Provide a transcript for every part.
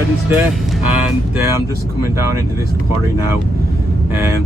Wednesday, and I'm just coming down into this quarry now.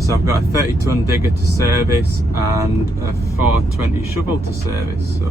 So I've got a 30-ton digger to service and a 420 shovel to service. So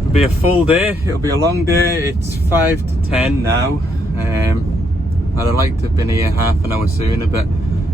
it'll be a full day, it'll be a long day. It's 5 to 10 now. I'd have liked to have been here half an hour sooner, but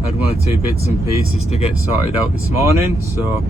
I had one or two bits and pieces to get sorted out this morning, so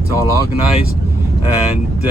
it's all organised. And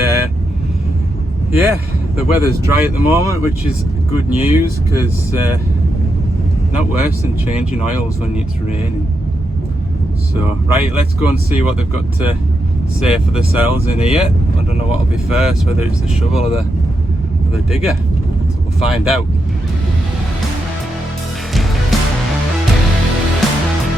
yeah, the weather's dry at the moment, which is good news, because not worse than changing oils when it's raining. So right, let's go and see what they've got to say for themselves in here. I don't know what'll be first, whether it's the shovel or the digger, so we'll find out.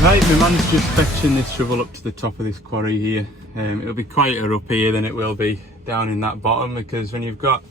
Right, my man's just fetching this shovel up to the top of this quarry here. It'll be quieter up here than it will be down in that bottom, because when you've got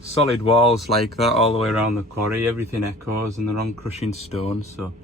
solid walls like that all the way around the quarry, everything echoes and they're on crushing stone, so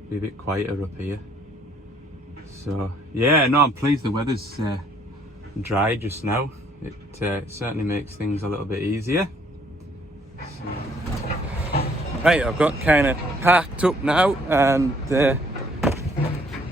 it'll be a bit quieter up here. So yeah, no, I'm pleased the weather's dry just now. It certainly makes things a little bit easier. So, right, I've got kind of parked up now, and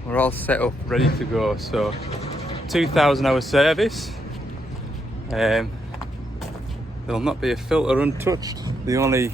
we're all set up, ready to go. So 2,000 hour service. There'll not be a filter untouched. The only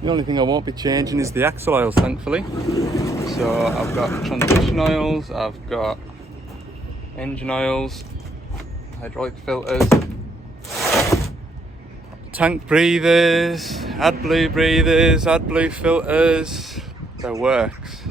thing I won't be changing is the axle oils, thankfully. So I've got transmission oils, I've got engine oils, hydraulic filters, tank breathers, AdBlue breathers, AdBlue filters. The works.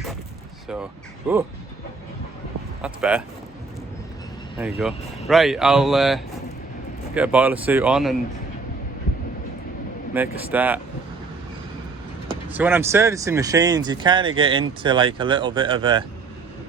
So, oh, that's better. There you go. Right, I'll get a boiler suit on and make a start. So when I'm servicing machines, you kind of get into like a little bit of a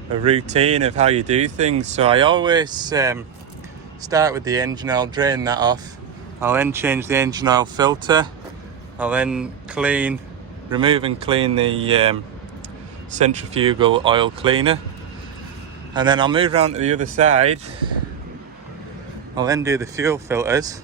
routine of how you do things. So I always start with the engine oil, drain that off. I'll then change the engine oil filter. I'll then remove and clean the centrifugal oil cleaner, and then I'll move around to the other side. I'll then do the fuel filters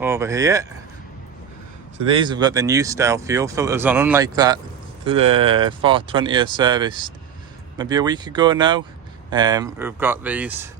over here. So these have got the new style fuel filters on, unlike that the 420 I serviced maybe a week ago now. We've got these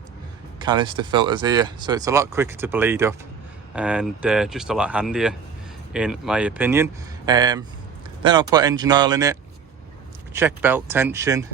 canister filters here, so it's a lot quicker to bleed up and just a lot handier in my opinion. Then I'll put engine oil in it, check belt tension,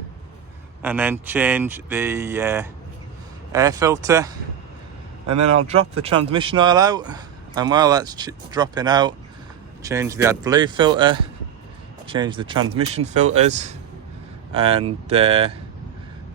and then change the air filter, and then I'll drop the transmission oil out, and while that's dropping out, change the AdBlue filter, change the transmission filters, and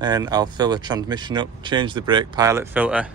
I'll fill the transmission up, change the brake pilot filter,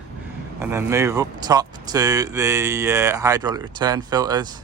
and then move up top to the hydraulic return filters,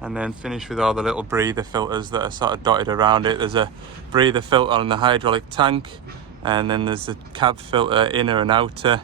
and then finish with all the little breather filters that are sort of dotted around it. There's a breather filter on the hydraulic tank, and then there's a cab filter, inner and outer,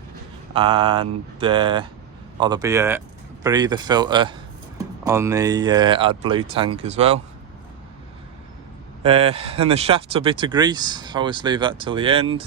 and there'll be a breather filter on the AdBlue tank as well. And the shafts will be to grease. I always leave that till the end.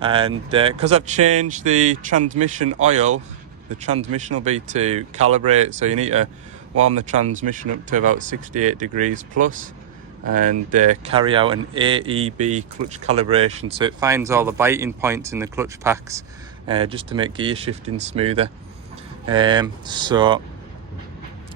And because I've changed the transmission oil, the transmission will be to calibrate, so you need to warm the transmission up to about 68 degrees plus, and carry out an AEB clutch calibration, so it finds all the biting points in the clutch packs, just to make gear shifting smoother. So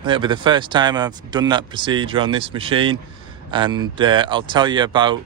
it'll be the first time I've done that procedure on this machine, and I'll tell you about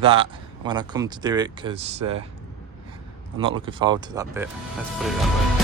that when I come to do it, because I'm not looking forward to that bit, let's put it that way.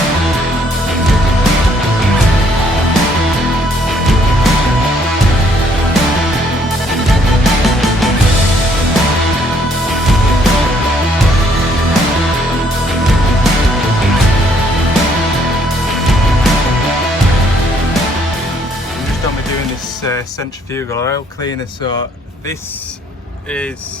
Centrifugal oil cleaner. So this is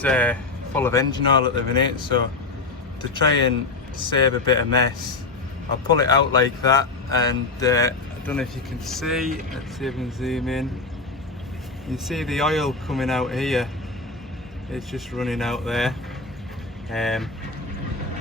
full of engine oil at the minute, so to try and save a bit of mess, I'll pull it out like that and I don't know if you can see, let's see if I can zoom in. You see the oil coming out here, it's just running out there.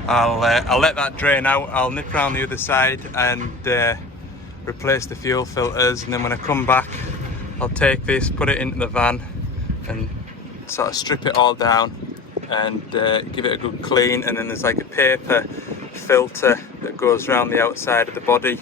I'll let that drain out. I'll nip around the other side and replace the fuel filters, and then when I come back I'll take this, put it into the van and sort of strip it all down and give it a good clean. And then there's like a paper filter that goes around the outside of the body,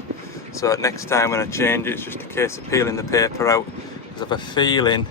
so that next time when I change it, it's just a case of peeling the paper out, because I have a feeling,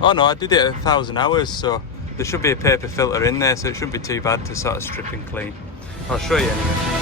oh no, I did it 1,000 hours, so there should be a paper filter in there, so it shouldn't be too bad to sort of strip and clean. I'll show you anyway.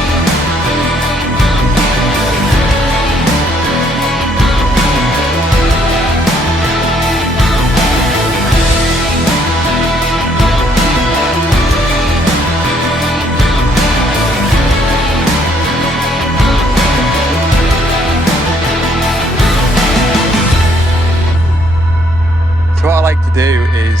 So what I like to do is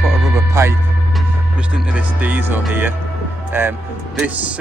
put a rubber pipe just into this diesel here. This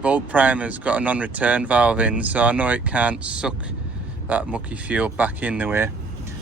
bulb primer's got a non-return valve in, so I know it can't suck that mucky fuel back in the way.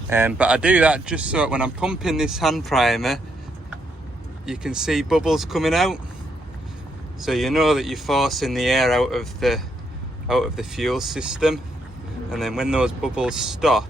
But I do that just so that when I'm pumping this hand primer, you can see bubbles coming out. So you know that you're forcing the air out of the fuel system, and then when those bubbles stop,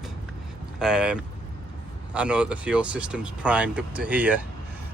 I know that the fuel system's primed up to here,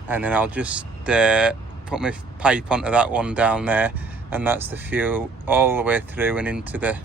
and then I'll just put my pipe onto that one down there, and that's the fuel all the way through and into the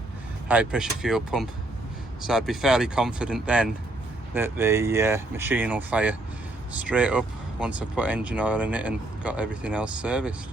high pressure fuel pump. So I'd be fairly confident then that the machine will fire straight up once I've put engine oil in it and got everything else serviced.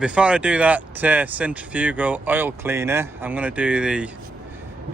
Before I do that centrifugal oil cleaner, I'm going to do the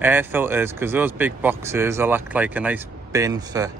air filters, because those big boxes will act like a nice bin for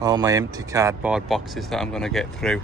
all my empty cardboard boxes that I'm going to get through.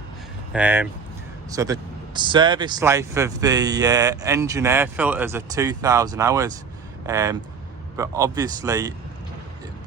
So the service life of the engine air filters are 2,000 hours, but obviously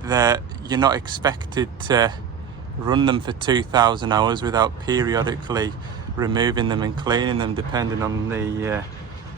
you're not expected to run them for 2,000 hours without periodically removing them and cleaning them, depending on the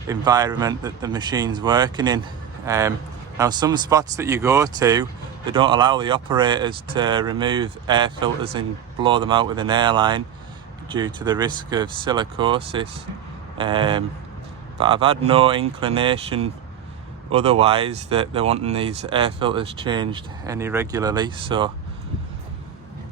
environment that the machine's working in. Now some spots that you go to, they don't allow the operators to remove air filters and blow them out with an airline due to the risk of silicosis. But I've had no inclination otherwise that they're wanting these air filters changed any regularly, so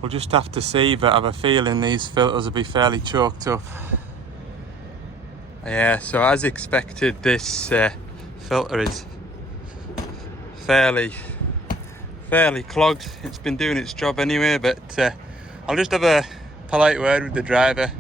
we'll just have to see, but I have a feeling these filters will be fairly choked up. Yeah, so as expected, this filter is fairly clogged. It's been doing its job anyway, but I'll just have a polite word with the driver,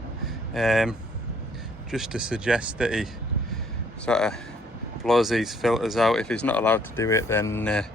just to suggest that he sort of blows these filters out. If he's not allowed to do it, then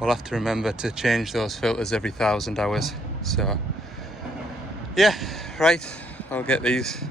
we'll have to remember to change those filters every 1,000 hours. So yeah, right, I'll get these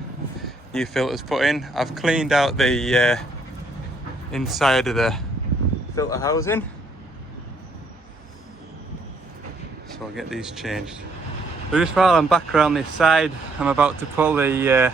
new filters put in. I've cleaned out the inside of the filter housing, so I'll get these changed. So just while I'm back around this side, I'm about to pull the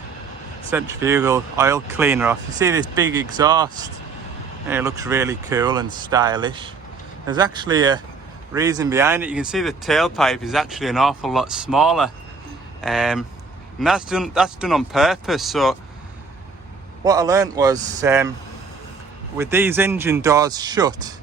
centrifugal oil cleaner off. You see this big exhaust, and it looks really cool and stylish. There's actually a reason behind it. You can see the tailpipe is actually an awful lot smaller, and that's done on purpose. So what I learnt was, with these engine doors shut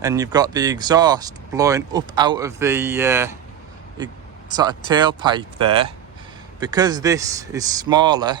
and you've got the exhaust blowing up out of the sort of tailpipe there, because this is smaller,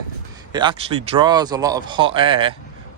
it actually draws a lot of hot air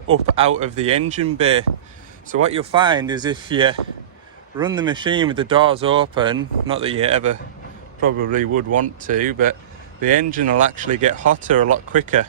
up out of the engine bay. So what you'll find is if you run the machine with the doors open, not that you ever probably would want to, but the engine will actually get hotter a lot quicker,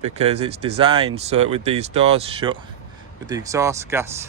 because it's designed so that with these doors shut, with the exhaust gas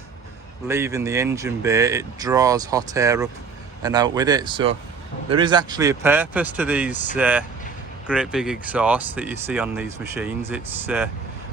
leaving the engine bay, it draws hot air up and out with it. So there is actually a purpose to these great big exhausts that you see on these machines. It's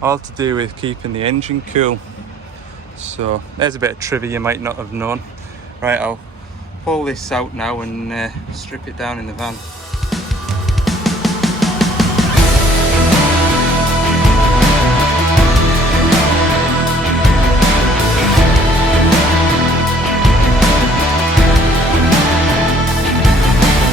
all to do with keeping the engine cool. So there's a bit of trivia you might not have known. Right, I'll pull this out now and strip it down in the van.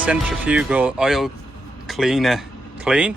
centrifugal oil cleaner clean,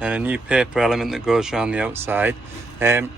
and a new paper element that goes around the outside. To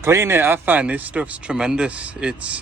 clean it, I find this stuff's tremendous. It's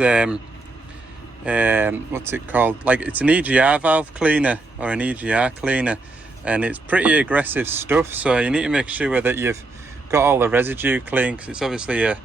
what's it called? Like, it's an EGR valve cleaner or an EGR cleaner, and it's pretty aggressive stuff. So you need to make sure that you've got all the residue clean, because it's obviously a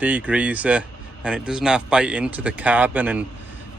degreaser and it doesn't have to bite into the carbon,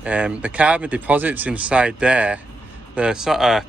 and the carbon deposits inside there, the sort of,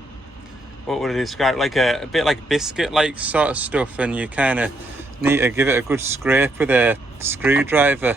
what would I describe, like a bit like biscuit like sort of stuff, and you kind of need to give it a good scrape with a screwdriver.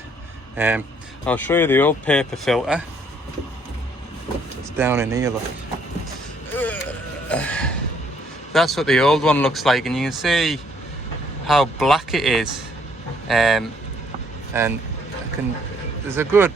I'll show you the old paper filter. It's down in here, look. That's what the old one looks like, and you can see how black it is. And there's a good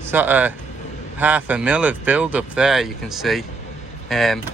sort of 1/2 mil of build up there, you can see. And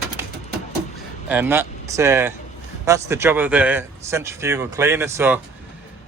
that's the job of the centrifugal cleaner. So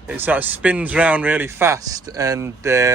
it sort of spins around really fast, and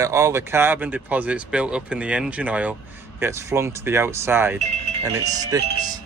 all the carbon deposits built up in the engine oil gets flung to the outside and it sticks.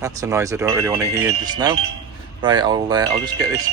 That's a noise I don't really want to hear just now. Right, I'll just get this.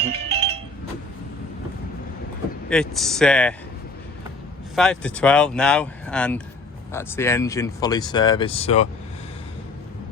It's 5 to 12 now, and that's the engine fully serviced. So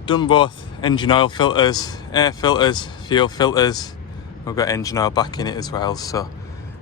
done both engine oil filters, air filters, fuel filters. We've got engine oil back in it as well, so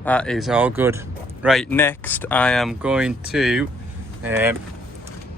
that is all good. Right, next I am going to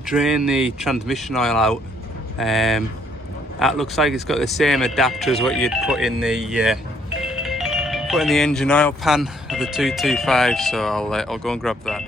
drain the transmission oil out. That looks like it's got the same adapter as what you'd put in the engine oil pan of the 225, so I'll go and grab that.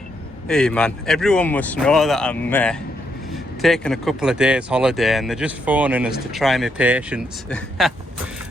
Hey man, everyone must know that I'm taking a couple of days holiday, and they're just phoning us to try my patience.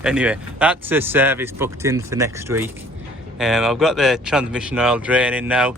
Anyway, that's a service booked in for next week. I've got the transmission oil draining now.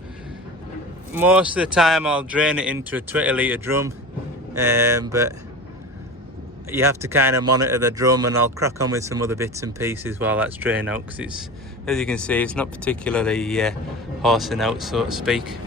Most of the time I'll drain it into a 20 litre drum, but you have to kind of monitor the drum, and I'll crack on with some other bits and pieces while that's draining out, because it's, as you can see, it's not particularly horsing out, so to speak.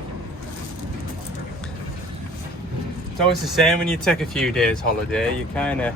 It's always the same when you take a few days holiday. You kind of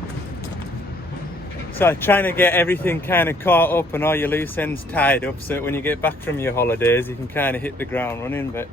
trying to get everything kind of caught up and all your loose ends tied up, so that when you get back from your holidays you can kind of hit the ground running. But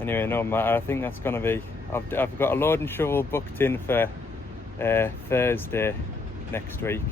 anyway, no matter, I think that's going to be, I've got a load and shovel booked in for Thursday next week.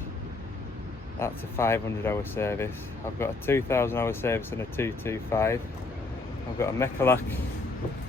That's a 500-hour service. I've got a 2,000-hour service and a 225. I've got a Mechalak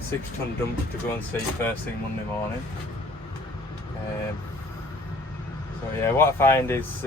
6-ton dump to go and see first thing Monday morning. So yeah, what I find is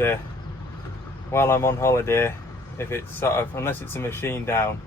while I'm on holiday, if it's sort of, unless it's a machine down,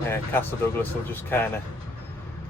Castle Douglas will just kind of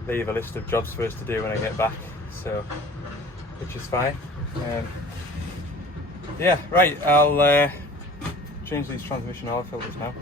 leave a list of jobs for us to do when I get back, so which is fine. Yeah, right, I'll change these transmission oil filters now.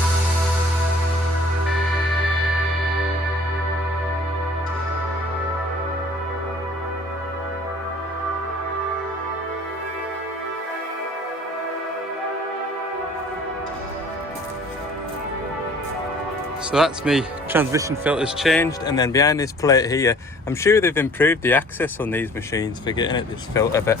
So that's me transmission filters changed, and then behind this plate here, I'm sure they've improved the access on these machines for getting at this filter, but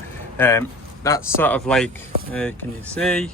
that's sort of like, can you see?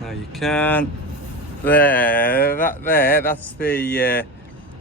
No, you can't. That's the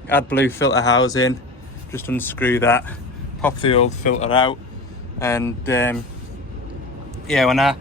AdBlue filter housing. Just unscrew that, pop the old filter out, and yeah, when I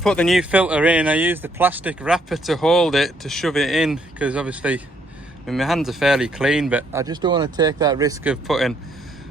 put the new filter in, I use the plastic wrapper to hold it, to shove it in, because obviously, I mean, my hands are fairly clean, but I just don't want to take that risk of putting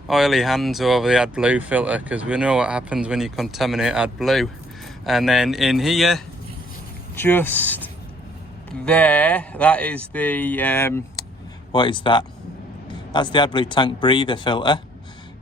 oily hands over the AdBlue filter, because we know what happens when you contaminate AdBlue. And then in here, just there, that is the what is that? That's the AdBlue tank breather filter,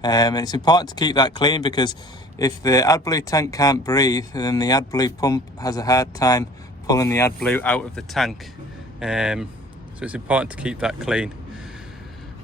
and it's important to keep that clean, because if the AdBlue tank can't breathe, then the AdBlue pump has a hard time pulling the AdBlue out of the tank. So it's important to keep that clean.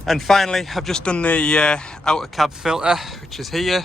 And finally, I've just done the outer cab filter, which is here,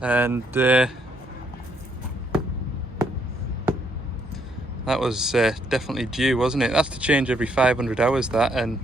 and that was definitely due, wasn't it? That's to change every 500 hours, that, and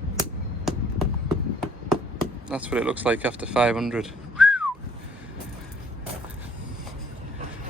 that's what it looks like after 500.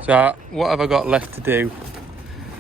So what have I got left to do?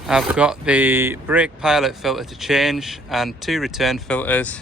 I've got the brake pilot filter to change and 2 return filters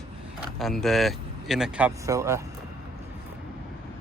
and the inner cab filter.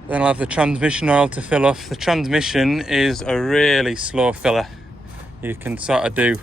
Then I'll have the transmission oil to fill off. The transmission is a really slow filler. You can sort of do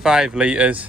5 litres,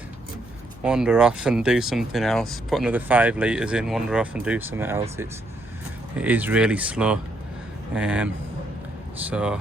wander off and do something else, put another 5 litres in, wander off and do something else. It is really slow. So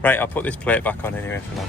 right, I'll put this plate back on anyway for now.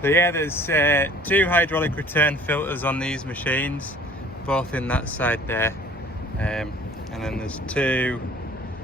So yeah, there's 2 hydraulic return filters on these machines, both in that side there, and then there's 2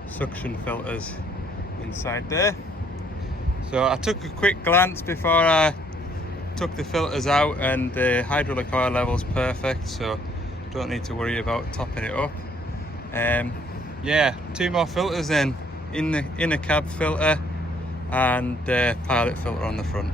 suction filters inside there. So I took a quick glance before I took the filters out, and the hydraulic oil level's perfect, so don't need to worry about topping it up. Yeah, 2 more filters then, in the inner cab filter and pilot filter on the front.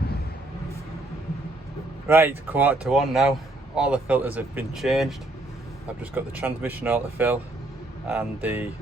Right, 1:15 now. All the filters have been changed. I've just got the transmission oil to fill and the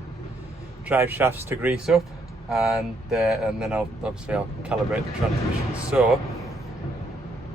drive shafts to grease up, and then I'll calibrate the transmission. So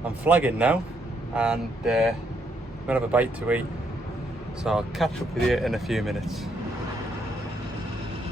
I'm flagging now, and I'm gonna have a bite to eat. So I'll catch up with you in a few minutes.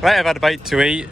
Right, I've had a bite to eat.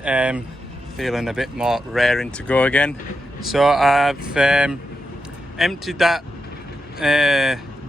Feeling a bit more raring to go again. So I've emptied that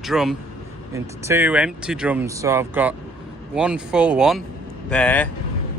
drum into 2 empty drums. So I've got 1 full one there,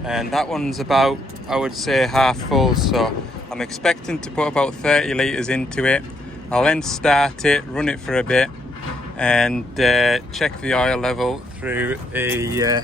and that one's about, I would say, half full. So I'm expecting to put about 30 litres into it. I'll then start it, run it for a bit, and check the oil level through a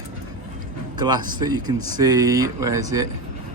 glass that you can see. Where is it?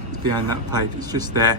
It's behind that pipe, it's just there.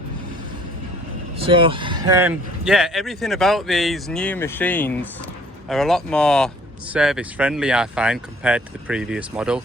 So yeah, everything about these new machines are a lot more service friendly, I find, compared to the previous model.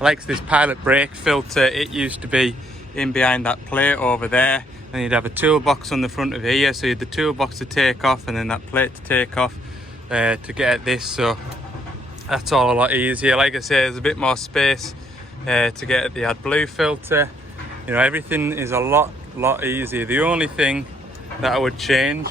Like this pilot brake filter, it used to be in behind that plate over there, and you'd have a toolbox on the front of here, so you had the toolbox to take off and then that plate to take off to get at this. So that's all a lot easier. Like I say, there's a bit more space to get at the AdBlue filter. You know, everything is a lot easier. The only thing that I would change,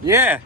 yeah,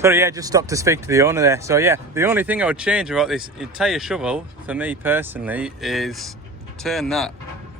sorry, yeah, just stopped to speak to the owner there. So yeah, the only thing I would change about this entire shovel for me personally is turn that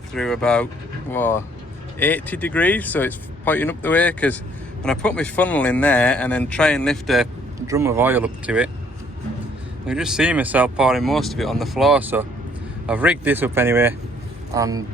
through about 80 degrees, so it's pointing up the way, because when I put my funnel in there and then try and lift a drum of oil up to it, I just see myself pouring most of it on the floor. So I've rigged this up anyway, and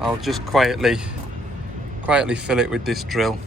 I'll just quietly fill it with this drill.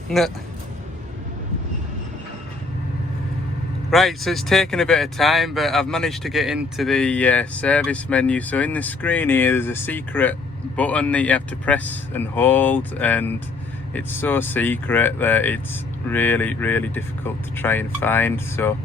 Right, so it's taken a bit of time, but I've managed to get into the service menu. So in the screen here, there's a secret button that you have to press and hold, and it's so secret that it's really difficult to try and find. So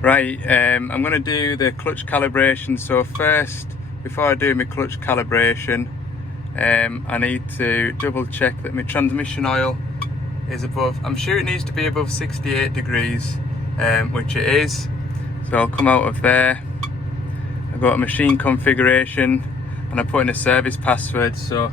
right, I'm going to do the clutch calibration. So first, before I do my clutch calibration, I need to double check that my transmission oil is above, I'm sure it needs to be above 68 degrees, which it is. So I'll come out of there, I've got a machine configuration, and I put in a service password. So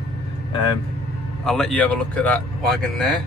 I'll let you have a look at that wagon there.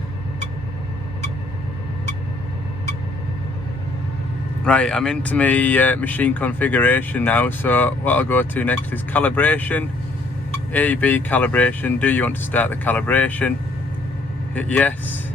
Right, I'm into my machine configuration now. So what I'll go to next is calibration, A/B calibration. Do you want to start the calibration? Hit yes,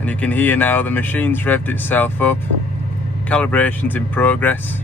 and you can hear now the machine's revved itself up. Calibration's in progress.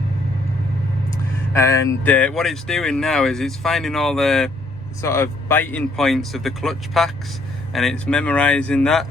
And what it's doing now is it's finding all the sort of biting points of the clutch packs, and it's memorizing that,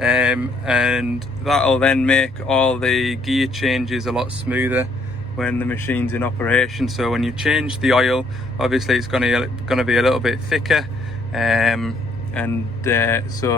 and that'll then make all the gear changes a lot smoother when the machine's in operation. So when you change the oil, obviously it's going to be a little bit thicker, so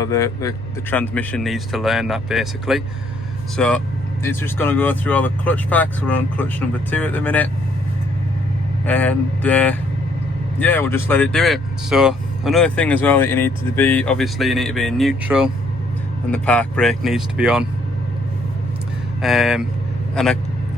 the transmission needs to learn that basically. So it's just going to go through all the clutch packs. We're on clutch number 2 at the minute, and yeah, we'll just let it do it. So another thing as well that you need to be, obviously you need to be in neutral, and the park brake needs to be on. And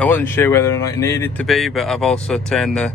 I wasn't sure whether or not it needed to be, but I've also turned the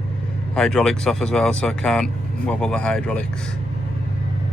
hydraulics off as well, so I can't wobble the hydraulics.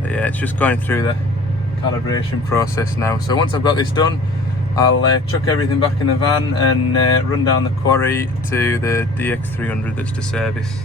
But yeah, it's just going through the calibration process now. So once I've got this done, I'll chuck everything back in the van and run down the quarry to the DX300 that's to service.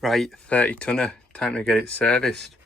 Right, 30 tonner, time to get it serviced.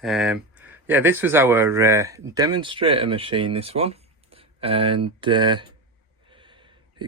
Yeah, this was our demonstrator machine, this one, and it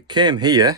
came here,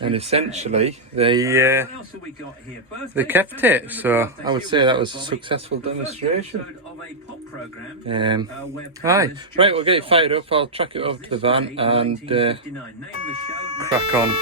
and essentially they kept it, so I would say that was a successful demonstration. Right, we'll get it fired up. I'll track it over to the van and crack on.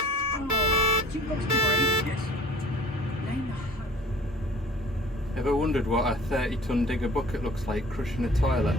Ever wondered what a 30-ton digger bucket looks like crushing a toilet?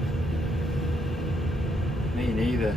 Me neither.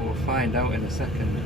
We'll find out in a second.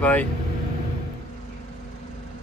Bye.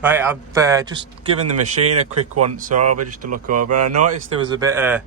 Right, I've just given the machine a quick once over just to look over. I noticed there was a bit of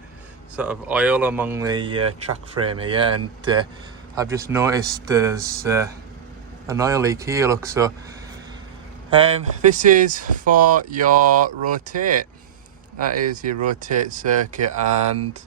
sort of oil among the track frame here, and I've just noticed there's an oil leak here, look. So this is for your rotate. That is your rotate circuit, and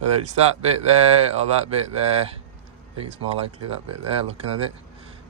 whether it's that bit there or that bit there, I think it's more likely that bit there looking at it.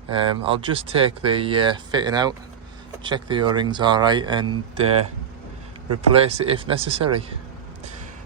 I'll just take the fitting out, check the O-rings alright, and replace it if necessary.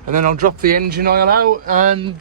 And then I'll drop the engine oil out, and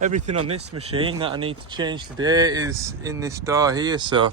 everything on this machine that I need to change today is in this door here. So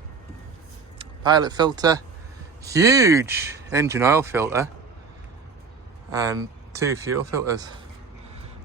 pilot filter, huge engine oil filter, and 2 fuel filters.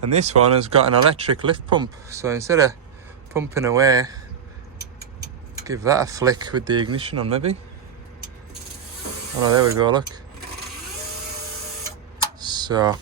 And this one has got an electric lift pump, so instead of pumping away, give that a flick with the ignition on maybe. Oh no, there we go, look. So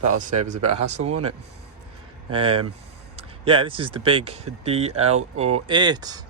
that'll save us a bit of hassle, won't it? Yeah, this is the big DL08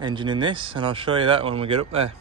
engine in this, and I'll show you that when we get up there.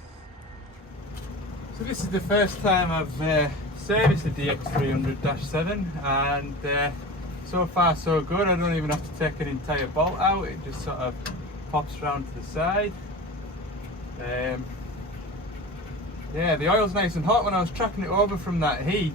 So this is the first time I've serviced the DX300-7, and so far so good. I don't even have to take an entire bolt out, it just sort of pops round to the side. Yeah, the oil's nice and hot. When I was tracking it over from that heap,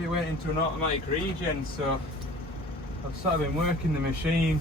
it went into an automatic regen, so I've sort of been working the machine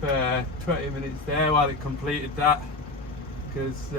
for 20 minutes there while it completed that, because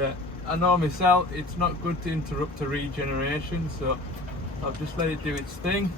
I know myself it's not good to interrupt a regeneration, so I've just let it do its thing.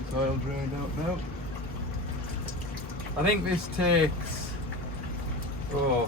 It's oil drained out now. I think this takes, I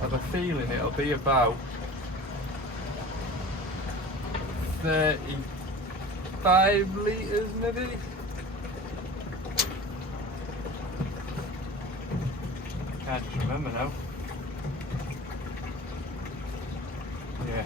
have a feeling it'll be about 35 litres maybe. Can't just remember now. Yeah,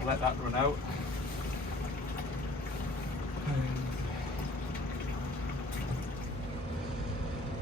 I'll let that run out.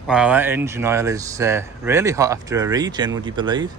Wow, that engine oil is really hot after a regen, would you believe?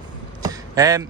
Yeah,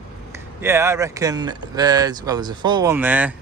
I reckon there's a full one there,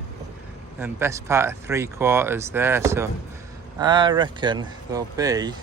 and best part of 3/4 there, so I reckon there'll be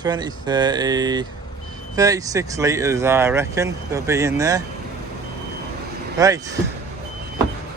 20, 30, 36 litres, I reckon there'll be in there. Right,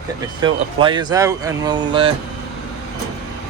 get my filter pliers out and we'll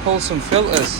pull some filters.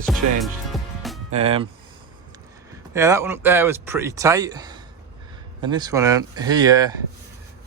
has changed. Yeah, that one up there was pretty tight, and this one here,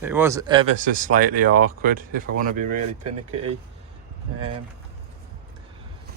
it was ever so slightly awkward if I want to be really pernickety.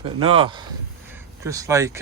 But no, just like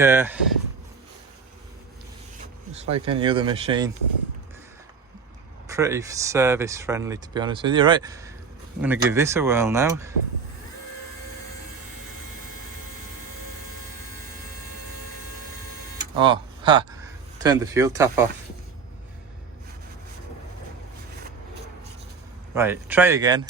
any other machine, pretty service friendly, to be honest with you. Right, I'm going to give this a whirl now. Oh, ha! Turned the fuel tap off. Right, try again.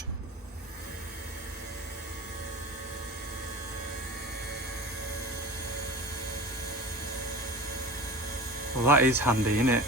Well, that is handy, isn't it?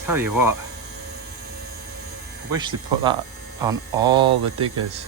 Tell you what, I wish they'd put that on all the diggers.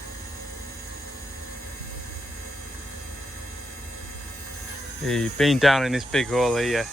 You've been down in this big hole here.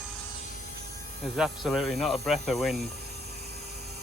There's absolutely not a breath of wind,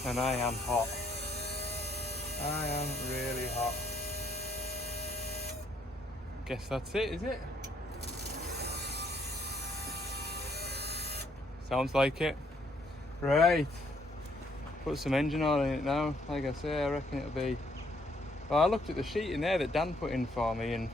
and I am hot. I am really hot. Guess that's it, is it? Sounds like it. Right. Put some engine oil in it now. Like I say, I reckon it'll be... Well, I looked at the sheet in there that Dan put in for me, and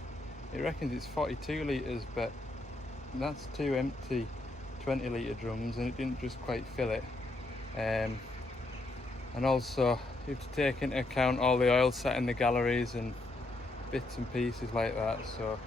it reckons it's 42 litres, but that's two empty 20 litre drums, and it didn't just quite fill it. And also you have to take into account all the oil sat in the galleries and bits and pieces like that. So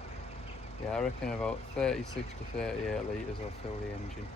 yeah, I reckon about 36 to 38 litres will fill the engine.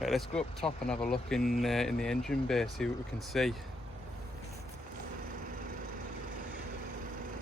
Right, let's go up top and have a look in the engine bay, see what we can see.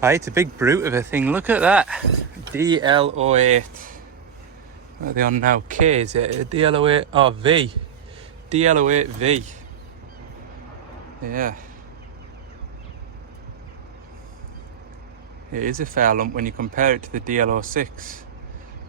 It's a big brute of a thing. Look at that. DL08. What are they on now? K, is it? A DL08? Oh, V. DL08V. Yeah. It is a fair lump when you compare it to the DL06.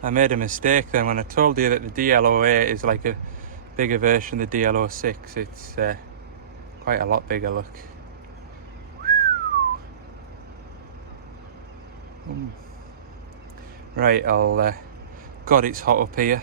I made a mistake then when I told you that the DL08 is like a bigger version of the DL06. It's quite a lot bigger, look. Right, God, it's hot up here.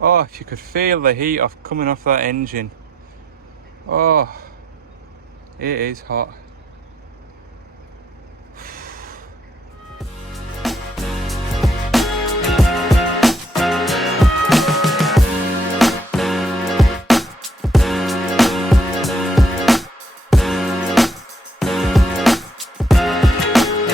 Oh, if you could feel the heat coming off that engine. Oh, it is hot.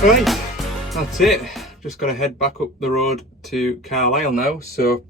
Right, that's it. Just got to head back up the road to Carlisle now. So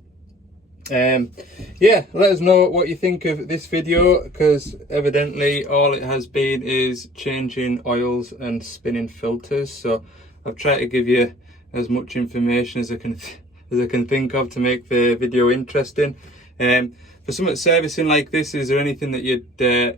yeah, let us know what you think of this video, because evidently all it has been is changing oils and spinning filters. So I've tried to give you as much information as I can think of to make the video interesting. For some servicing like this, is there anything that you'd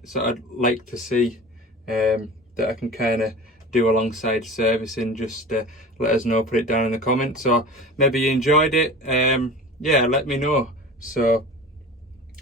sort of like to see that I can kind of do alongside servicing? Just let us know, put it down in the comments, or maybe you enjoyed it. Yeah, let me know. So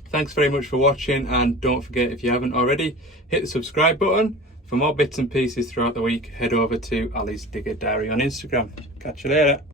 thanks very much for watching, and don't forget, if you haven't already, hit the subscribe button. For more bits and pieces throughout the week, head over to Ali's Digger Diary on Instagram. Catch you later.